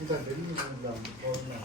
Chúng ta đến gần con nào.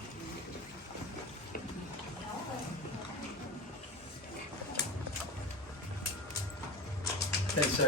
Okay, so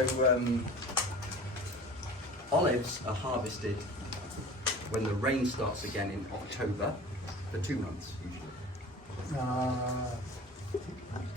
olives are harvested when the rain starts again in October for 2 months usually.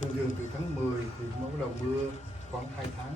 Thường từ tháng 10 thì nó bắt đầu mưa khoảng 2 tháng.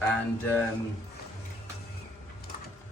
And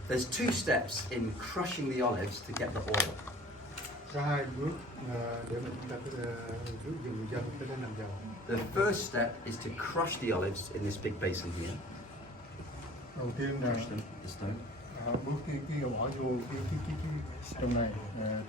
there's 2 steps in crushing the olives to get the oil. Có 2 bước để mà chúng ta có thể dùng người dân có thể làm giàu. The first step is to crush the olives in this big basin here. Đầu tiên là Crush them, the stone. bước cái bỏ vô cái trong này,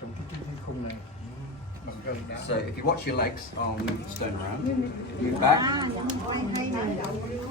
trong cái khung này bằng gân đá. So if you watch your legs, I'll move the stone around. Move back.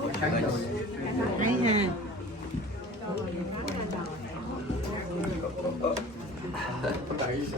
Watch your legs.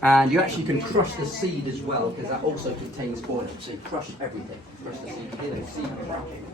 And you actually can crush the seed as well, because that also contains oil. So you crush everything. Crush the seed. Hear the seed cracking.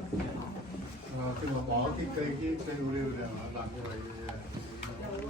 Khi mà bỏ cái cây ô liu này làm như vậy,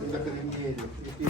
chúng ta có thể nghe được cái tiếng.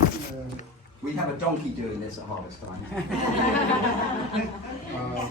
We have a donkey doing this at harvest time.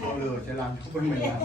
Con lừa sẽ làm cho bên mình làm.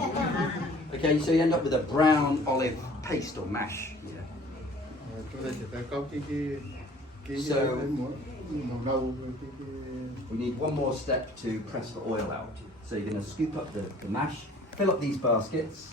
Okay, so you end up with a brown olive paste or mash. Yeah. Chúng ta sẽ có cái So màu nâu. we need one more step to press the oil out. So you're going to scoop up the mash, fill up these baskets.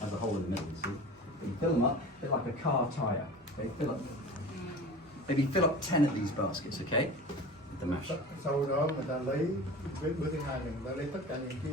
There's a hole in the middle, you see. You fill them up, a bit like a car tire. Okay, maybe fill up 10 of these baskets, okay? With the mash. Sau đó người ta lấy bước thứ hai, người ta lấy tất cả những cái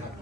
hạt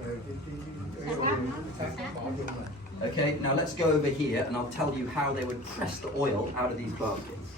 cái bỏ vô này. Okay, now let's go over here and I'll tell you how they would press the oil out of these baskets.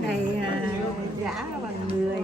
Này gã bằng người,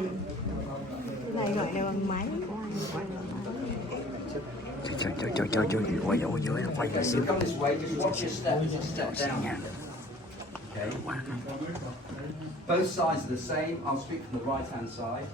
này gọi là bằng máy. Quay xíu. Come this way, just watch your step down. Okay. Both sides are the same. I'll speak from the right hand side.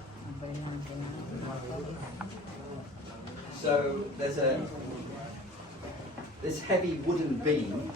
So there's this heavy wooden beam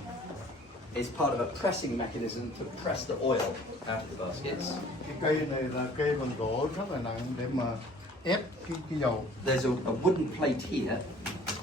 is part of a pressing mechanism to press the oil out of the baskets. Cái cây này là cây bằng gỗ rất là nặng để mà ép cái dầu. There's a wooden plate here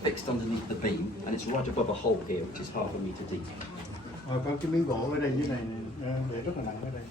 fixed underneath the beam, and it's right above a hole here, which is half a meter deep. Có cái miếng gỗ ở đây dưới này để rất là nặng ở đây.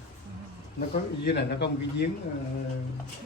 Nó có dưới này nó có một cái giếng.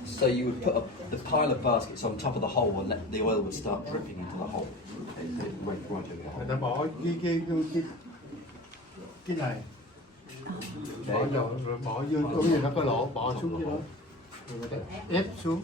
So you would put the pile of baskets on top of the hole, and let the oil would start dripping into the hole. Right over the hole. Người ta bỏ cái này, bỏ dầu rồi bỏ vô, cũng như nó có lỗ, bỏ xuống dưới đó, rồi người ta ép xuống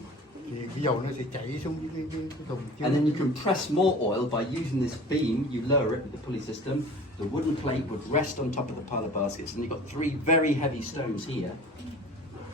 thì cái dầu nó sẽ chảy xuống dưới cái thùng. And then you can press more oil by using this beam. You lower it with the pulley system. The wooden plate would rest on top of the pile of baskets, and you've got 3 very heavy stones here,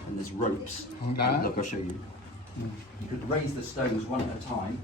and there's ropes. Look, I'll show you. You could raise the stones one at a time,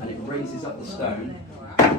and it raises up the stone.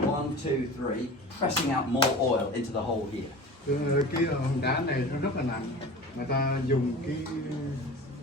1, 2, 3, pressing out more oil into the hole here. Cái hòn đá này nó rất là nặng, người ta dùng cái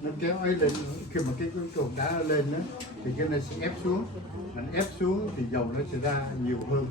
nó kéo ấy lên, khi mà cái hòn đá lên đó, thì cái này sẽ ép xuống, mình ép xuống thì dầu nó sẽ ra nhiều hơn.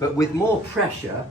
But with more pressure,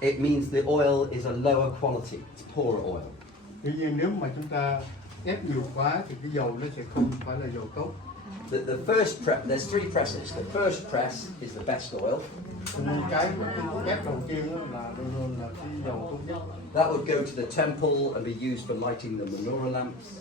it means the oil is a lower quality, it's poorer oil. Tuy nhiên nếu mà chúng ta ép nhiều quá thì cái dầu nó sẽ không phải là dầu tốt. The first press, there's 3 presses. The first press is the best oil. Cái ép đầu tiên là cái dầu tốt nhất. That would go to the temple and be used for lighting the menorah lamps.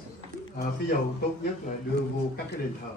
Cái dầu tốt nhất là đưa vô các cái đền thờ.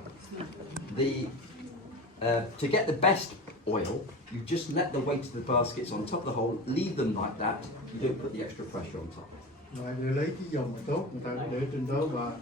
To get the best oil, you just let the weight of the baskets on top of the hole, leave them like that. You don't put the extra pressure on top. Rồi để lấy cái dầu mà tốt, người ta để trên đó và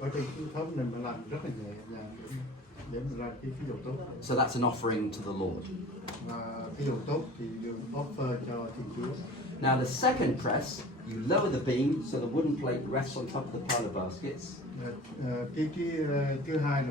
ở trên cái thớp này mà làm rất là nhẹ nhàng để mà ra cái dầu tốt. So that's an offering to the Lord. Và cái dầu tốt thì được offer cho Thiên Chúa. Now the second press, you lower the beam so the wooden plate rests on top of the pile of baskets. Cái thứ hai là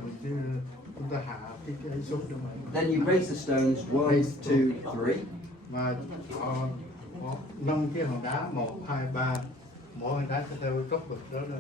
chúng ta hạ cái ấy xuống cho mình. Then you raise the stones 1, 2, 3. Và nâng cái hòn đá 1, 2, 3. Mỗi hòn đá sẽ theo cấp bậc đó là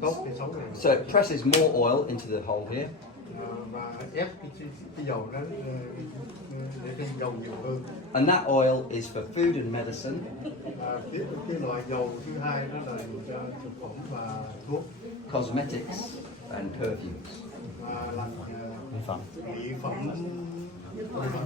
tốt hay xấu này. So it presses more oil into the hole here. và ép cái dầu đó để cái dầu nhiều hơn. And that oil is for food and medicine, Cái loại dầu thứ hai đó là cho thực phẩm và thuốc cosmetics, and perfumes. và làm mỹ phẩm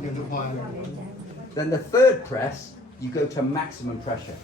như nước hoa. Then the third press, you go to maximum pressure.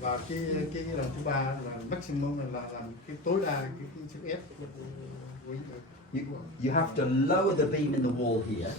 Và cái lần thứ ba là maximum là làm cái tối đa cái sức ép. You have to lower the beam in the wall here.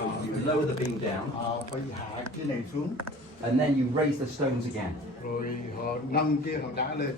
You lower the beam down, Phải hạ cái này xuống, and then you raise the stones again. rồi họ nâng cái hòn đá lên.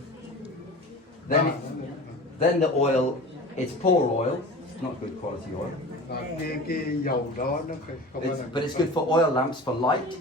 Then the oil, it's poor oil, it's not good quality oil. Và cái dầu đó nó không phải là. But it's good for oil lamps for light.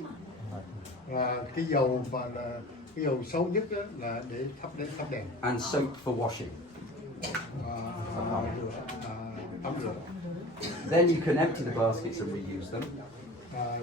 Và cái dầu mà là cái dầu xấu nhất đó là để thắp đèn. And soap for washing. Tắm rửa. Then you can empty the baskets and reuse them.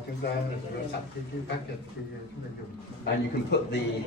Chúng ta rửa sạch cái packet khi chúng ta dùng. And you can put the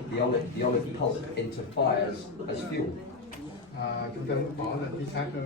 olive pulp into fires as fuel. Chúng ta bỏ là cái xác cho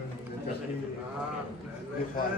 cái khoai.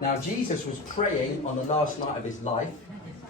Now Jesus was praying on the last night of his life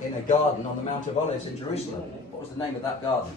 in a garden on the Mount of Olives in Jerusalem. What was the name of that garden?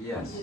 Yes.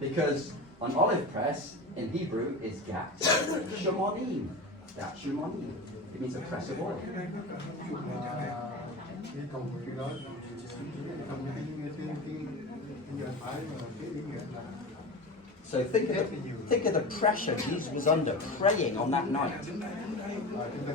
Because an olive press in Hebrew is gat shemonim. Gat shemonim. It means a press of oil. Cái cầu nguyện đó trong cái phải cái ý nghĩa là. So think of the pressure Jesus was under praying on that night. Chúng ta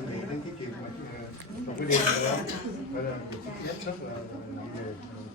nghĩ đến cái chuyện mà trong cái đêm đó phải là một sức ép rất là nặng nề.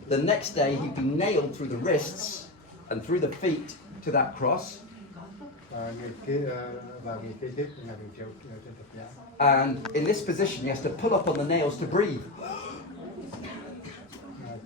The next day he'd be nailed through the wrists and through the feet to that cross. Và ngày kế tiếp là bị treo trên thập giá. And in this position he has to pull up on the nails to breathe.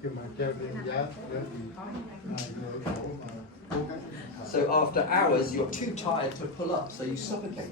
Khi mà treo trên giá đó thì cố gắng. So after hours you're too tired to pull up, so you suffocate.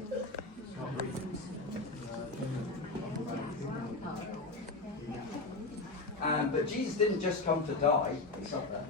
But Jesus didn't just come to die and suffer.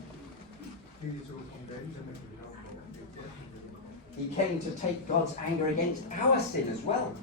He came to take God's anger against our sin as well.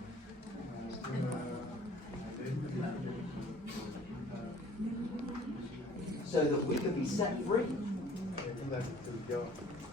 So that we could be set free.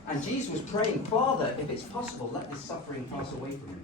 And Jesus was praying, Father, if it's possible, let this suffering pass away from me.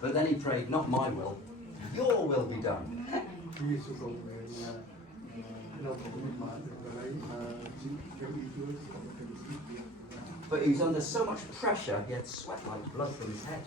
But then he prayed, not my will, your will be done. But he was under so much pressure, he had sweat like blood from his head.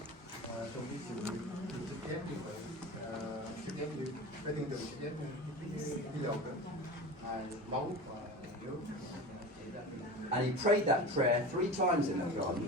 And he prayed that prayer 3 times in the garden.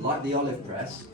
Like the olive press,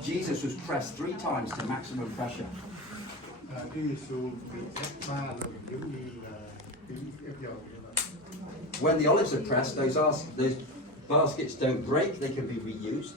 Jesus was pressed 3 times to maximum pressure. When the olives are pressed, those baskets don't break, they can be reused.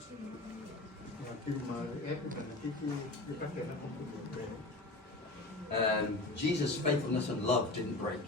Jesus' faithfulness and love didn't break.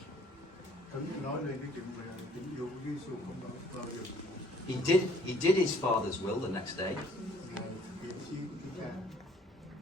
He did his Father's will the next day.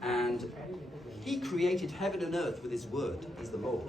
And he created heaven and earth with his word. He's the Lord.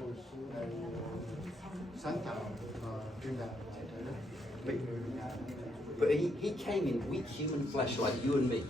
But he came in weak human flesh like you and me.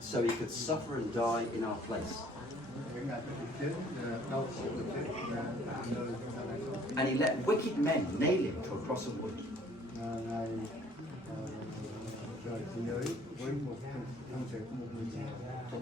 So he could suffer and die in our place. And he let wicked men nail him to a cross of wood. To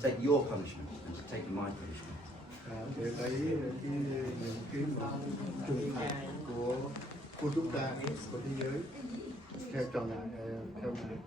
take your punishment and to take my punishment.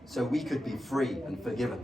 So we could be free and forgiven.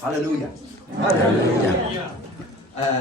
Hallelujah. Hallelujah.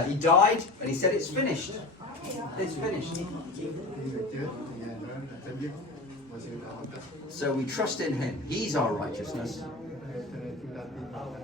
He died and he said, it's finished. It's finished. và sự đạo đức. So we trust in him. He's our righteousness. Cho nên chúng ta tin vào Ngài.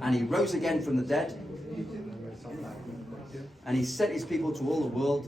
And he rose again from the dead. Người sống lại của chết. And he sent his people to all the world.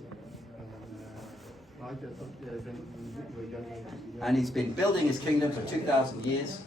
Nói cho tất cả người dân. And he's been building his kingdom for 2,000 years.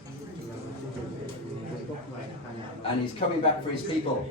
And he's coming back for his people.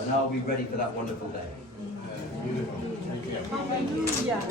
And are we ready for that wonderful day? Hallelujah.